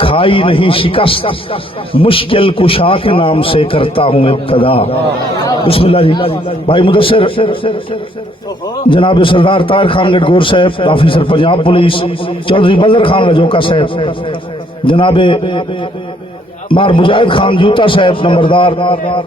کھائی نہیں شکست مشکل کشا کے نام سے کرتا ہوں ابتدا۔ بسم اللہ جی۔ بھائی مدثر جناب سردار طاہر خان گٹگور صاحب آفیسر پنجاب پولیس، چودھری بزر خان رجوکا صاحب، جناب مار مجاہد خان جوتا صاحب نمبردار،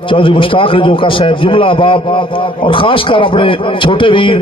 چودھری مشتاق رجوکا صاحب جملہ باب، اور خاص کر اپنے چھوٹے ویر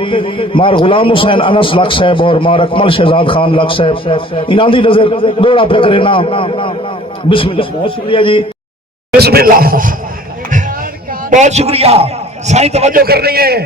مار غلام حسین انس لک صاحب اور مار اکمل شہزاد خان لک صاحب، انہاں دی نظر دوڑا پہ کرے نا۔ بسم اللہ، بہت شکریہ جی، بسم اللہ، بہت شکریہ سائیں، توجہ کرنی ہے۔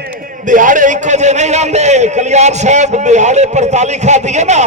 دیہاڑے ایکو جے نہیں آندے، کلیار صاحب دیہاڑے پر تالی کھا دیئے نا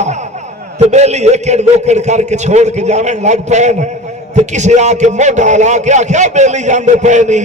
تو بیلی ایکڑ دوکڑ کر کے چھوڑ کے جاویں لگ پین، تو کسے آکے موٹا لا کے آکھیا بیلی جاندے پینی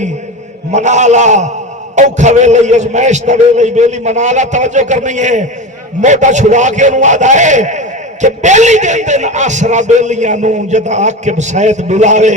منالا اوکھا ویلی ازمائش تا ویلی بیلی منالا۔ توجہ کرنی ہے، موٹا چھڑا کے انہوں آدھا ہے کہ بیلی دن دن آسرا بیلیاں نوں جدا آکے بسائت بلاوے۔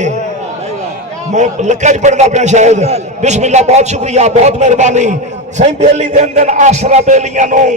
میں لکھاج پڑھنا پہن شاہد، بسم اللہ، بہت شکریہ، بہت مہربانی سائیں۔ بیلی دن دن آسرا بیلیاں نوں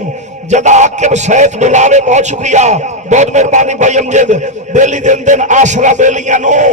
جدا آکے بسائت بلاوے، بہت شکریہ، بہت مہربانی بھائی امجد۔ بیلی دن دن آسرا بیلیاں نوں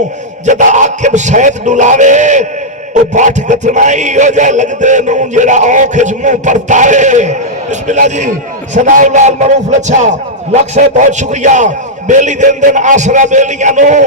جدا آکے بسائت بلاوے، او باٹھ کتنائی ہو جائے لگ دے نوں جیڑا آنکھ منہ پرتائے۔ بسم اللہ جی، ثناء اللہ المعروف لچھا لکھ سے بہت شکریہ۔ بیلی دن دن آسرا بیلیاں نوں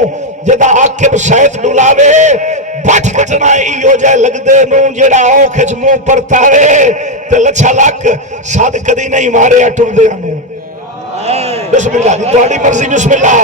جدا آکے بسائت بلاوے، باٹھ کتنائی ہو جائے لگ دے نوں جیڑا آنکھ منہ پرتائے، تے لچھا لک ساتھ کدی نہیں مارے اٹھر دے ہمیں۔ بسم اللہ جی، توڑی مرضی، بسم اللہ،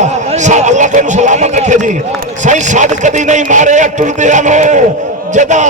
اللہ تو سلامت رکھے جی۔ سائیں ساتھ کدی نہیں مارے اٹھر دے ہمیں، جدا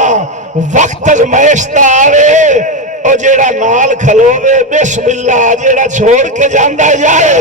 وقت ازمائشتا آوے او جیڑا نال کھلوے، بسم اللہ، جیڑا چھوڑ کے جاندہ جائے۔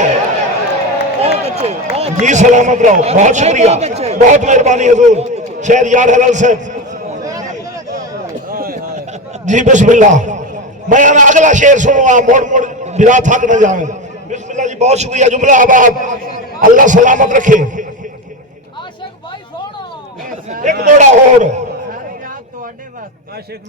جی سلامت رہو، بہت شکریہ، بہت مہربانی حضور شہر یار حلال صاحب جی۔ بسم اللہ، میں اگلا شعر سنوں، موڑ موڑ بلا تھک نہ جائیں۔ بسم اللہ جی، بہت شکریہ، جملہ آباد، اللہ سلامت رکھے۔ ایک دوڑا اور،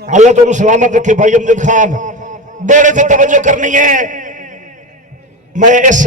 اللہ تو سلامت رکھے بھائی امجد خان۔ دوڑے سے توجہ کرنی ہے، میں اس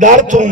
ڈر توں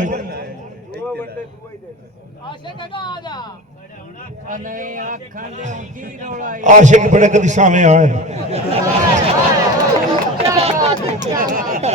عاشق بڑے قدی سامنے آئے۔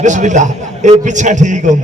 بسم اللہ، اے پیچھا ٹھیک ہوں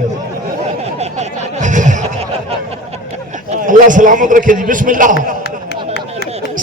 اللہ سلامت رکھے جی۔ بسم اللہ،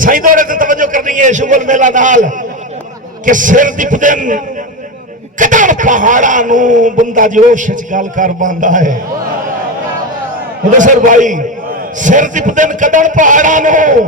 سائیں دورے سے توجہ کرنی ہے، شغل میلہ نال کہ سر دیپ دن قدر پہاڑا نو بندہ جوش گال کر باندھا ہے۔ مدثر بھائی، سر دیپ دن قدر پہاڑا نو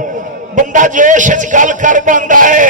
بندہ جوش گال کر باندھا ہے،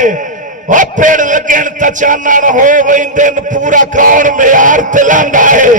اور پیڑ لگن تا چانن ہو ویندن پورا کون میار تلاندا ہے۔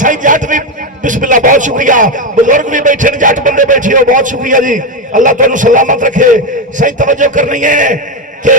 سائیں جاٹ بھی بسم اللہ، بہت شکریہ، بزرگ بھی بیٹھے ہیں، جاٹ بندے بیٹھے ہو، بہت شکریہ جی، اللہ تعالیٰ سلامت رکھے۔ سائیں توجہ کرنی ہے کہ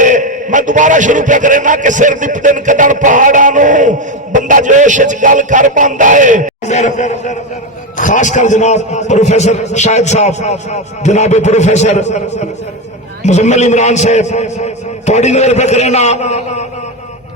میں دوبارہ شروع پہ کرے نا کہ سر دیپ دن قدر پہاڑا نو بندہ جوش گال کر باندھا ہے۔ خاص کر جناب پروفیسر شاہد صاحب، جناب پروفیسر مزمل عمران صاحب، توڑی نظر پہ کرے نا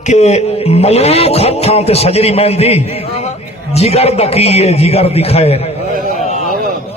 کہ ملوک ہتھاں تے سجری مہندی جگر دکیے جگر دکھائے۔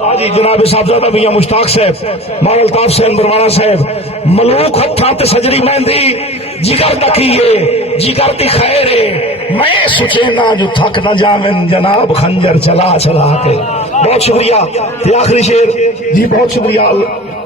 آجی جناب صاحبزادہ میاں مشتاق صاحب، مار الطاف حسین بروانا صاحب، ملوک ہتھاں تے سجری مہندی جگر دکیے جگر دکھائے، میں سچینا جو تھک نہ جامن جناب خنجر چلا چلا کے۔ بہت شکریہ، یہ آخری شعر جی، بہت شکریہ،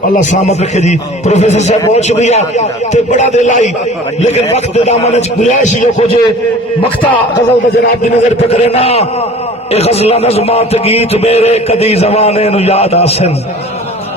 اللہ سلامت رکھے جی۔ پروفیسر صاحب بہت شکریہ، تے بڑا دل آئی لیکن وقت دامن گنجائش ہی کو جے مکتا غزل دا جناب دی نظر پہ کرے نا، اے غزلہ نظمات گیت میرے کدی زمانے نو یاد آسن،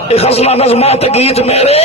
اے غزلہ نظمات گیت میرے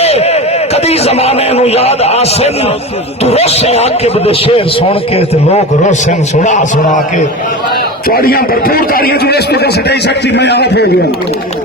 کدی زمانے نو یاد آسن، تو روسے آکے بدے شعر سن کے تے لوگ روسن سنا سنا کے۔ توڑیاں بھرپور تاریاں جو اس کو سٹائی سکتی، میں آوت ہو گیا،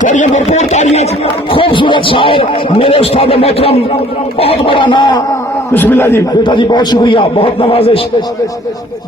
توڑیاں بھرپور تاریاں، خوبصورت شاعر میرے استاد محترم، بہت بڑا نام۔ بسم اللہ جی، بیٹا جی بہت شکریہ، بہت نوازش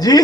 جی۔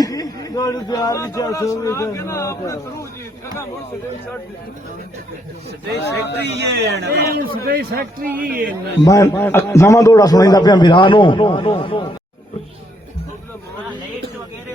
میں نواں دوڑا سنائیں دا پیا میرانوں،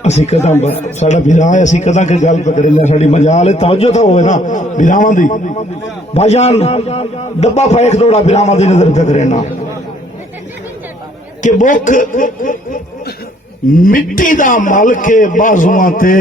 اسی کداں ساڈا بھرا ہے اسی کداں کے گل پکڑے نے ساڈی مجال ہے توجہ تو ہوئے نا بھراواں دی بھائی جان ڈبا پیک دوڑا بھراواں دی نظر پکڑے نا کہ بک مٹی دا مل کے بازواں تے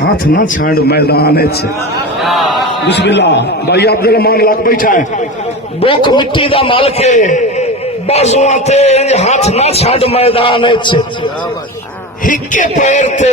ہاتھ نہ چھانڈ میدان وچ بسم اللہ بھائی عبد الرحمان لگ بیٹھا ہے بک مٹی دا مل کے بازواں تے ہاتھ نہ چھانڈ میدان وچ ہکے پیر تے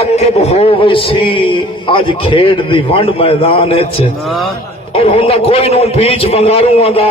عقب ہو ویسی اج کھیڈ دی ونڈ میدان وچ اور ہوندا کوئی نو بیچ بنگاروਆਂ دا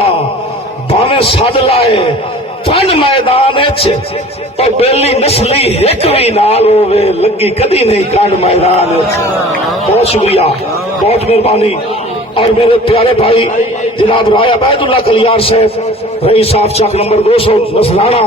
بھاویں سد لائے ونڈ میدان وچ اور بیلی نسلی ایک بھی نال ہوے لگی کدی نہیں کانڈ میدان وچ بہت شکریہ بہت مہربانی اور میرے پیارے بھائی جناب رائے عبید اللہ کلیار صاحب رئیس صاحب چک نمبر 200 نسلانا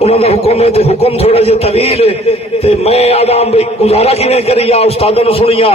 انہوں نے حکم ہے حکم تھوڑا جہ طویل ہے تے میں آدم بھائی گزارا کی نہیں کری استادوں نے سنیا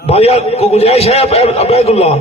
بھائی کو گنجائش ہے عبید اللہ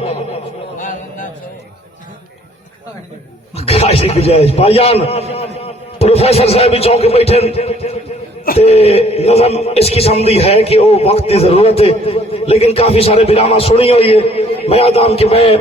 گنجائش بھائی جان پروفیسر صاحب بھی چوکے بیٹھے تے نظم اس قسم دی ہے کہ وہ وقت کی ضرورت ہے لیکن کافی سارے براما سنی ہوئی ہے میں آدم کہ میں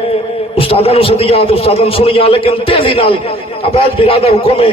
استادوں سدیا تو استادوں سنیا لیکن تیزی نال عبید برادر حکم ہے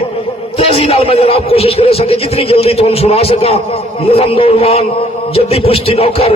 تیزی نال میں جناب کوشش کرے سکے جتنی جلدی تو ہم سنا سکا نظم نوجوان جدی پشتی نوکر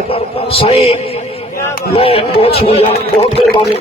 سائیں میں بہت شکریہ بہت مہربانی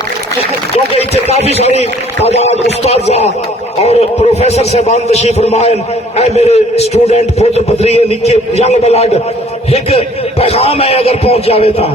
کیونکہ اتنے کافی ساری تعداد استاد اور پروفیسر صاحبان تشریف فرمائن اے میرے اسٹوڈنٹ پوتر پتری نکے ینگ بلڈ ایک پیغام ہے اگر پہنچ جاوے تا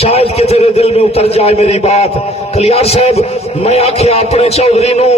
شاید کہ تیرے دل میں اتر جائے میری بات کلیار صاحب میں آکھیا اپنے چودھری نو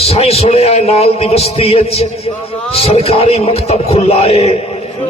سائیں سنیا ہے نال دی بستی سرکاری مکتب کھلا ہے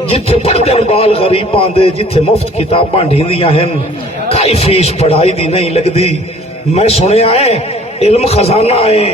جتھے پڑھتے بال غریباں دے جتھے مفت کتاباں ڈھیندیاں ہیں کئی فیس پڑھائی دی نہیں لگدی میں سنیا ہے علم خزانہ ہے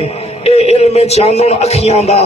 اے علم چانن اکھیاں دا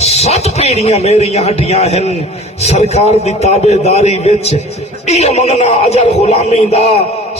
7 پیڑیاں میری ہڈیاں ہیں سرکار دی تابے داری وچ یہ منگنا اجر غلامی دا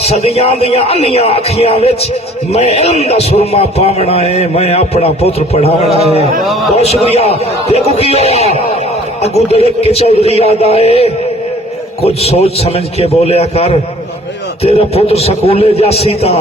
صدیاں دیاں انیاں اکھیاں وچ میں علم دا سرما پاونا ہے میں اپنا پتر پڑھاونا ہے بہت شکریہ دیکھو کی ہوا اگو دڑک کے چودھری یاد آئے کچھ سوچ سمجھ کے بولیا کر تیرا پتر سکولے جاسی تا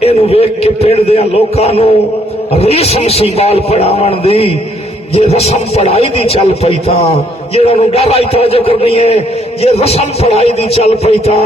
اینو ویک کے پینڈ دیا لوکانو ریسم سی بال پڑھاون دی یہ رسم پڑھائی دی چل پئی تا جنہاں نو ڈر آئی توجہ کرنی ہے یہ رسم پڑھائی دی چل پئی تا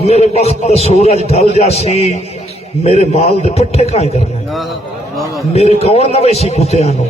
میرے بخت دا سورج ڈھل جاسی میرے مال دے پٹھے کائیں کرنے میرے کون نہ ویسی کتیاں نو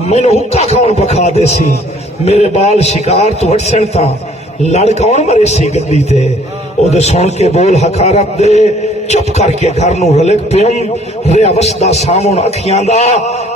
میں نے حکا کون پکھا دے سی میرے بال شکار تو ہٹ سنتا لڑ کون مرے سی گدی تے او دے سن کے بول حکارت دے چپ کر کے گھر نو رلک پیم ریا وسدا سامن اکھیاں دا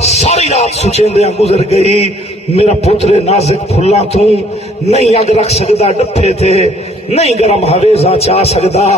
ساری رات سچیندیاں گزر گئی میرا پتر نازک پھلاں تو نہیں اگ رکھ سکدا ڈپھے تے نہیں گرم ہویزاں چاہ سکدا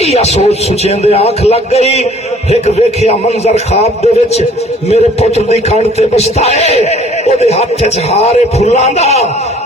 یہ سوچ سچیندے آنکھ لگ گئی ایک ویکھیا منظر خواب دے وچ میرے پتر دی کھانڈ تے بستا ہے او دے ہاتھ وچ ہارے پھلاں دا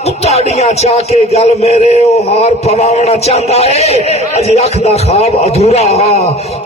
اتاڑیاں چاہ کے گل میرے او ہار پواونا چاہتا ہے اجی اکھ دا خواب ادھورا ہا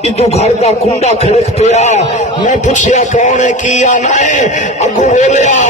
ادو گھر دا کنڈا کھڑک پیا میں پوچھیا کون ہے کی آنا ہے اگو بولیا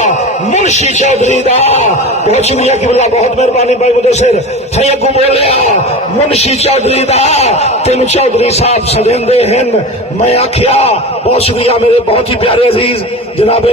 منشی چودھری دا بہت شکریہ کہ بلا بہت مہربانی بھائی مدثر تھے اگو بولیا منشی چودھری دا تین چودھری صاحب سدیندے ہیں میں آکھیا بہت شکریہ میرے بہت ہی پیارے عزیز جناب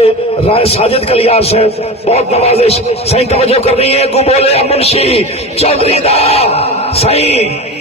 رائے ساجد کلیار صاحب بہت نوازش صحیح توجہ کر رہی ہے گو بولے منشی چودھری دا صحیح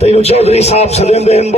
تینو چودھری صاحب سدیندے ہیں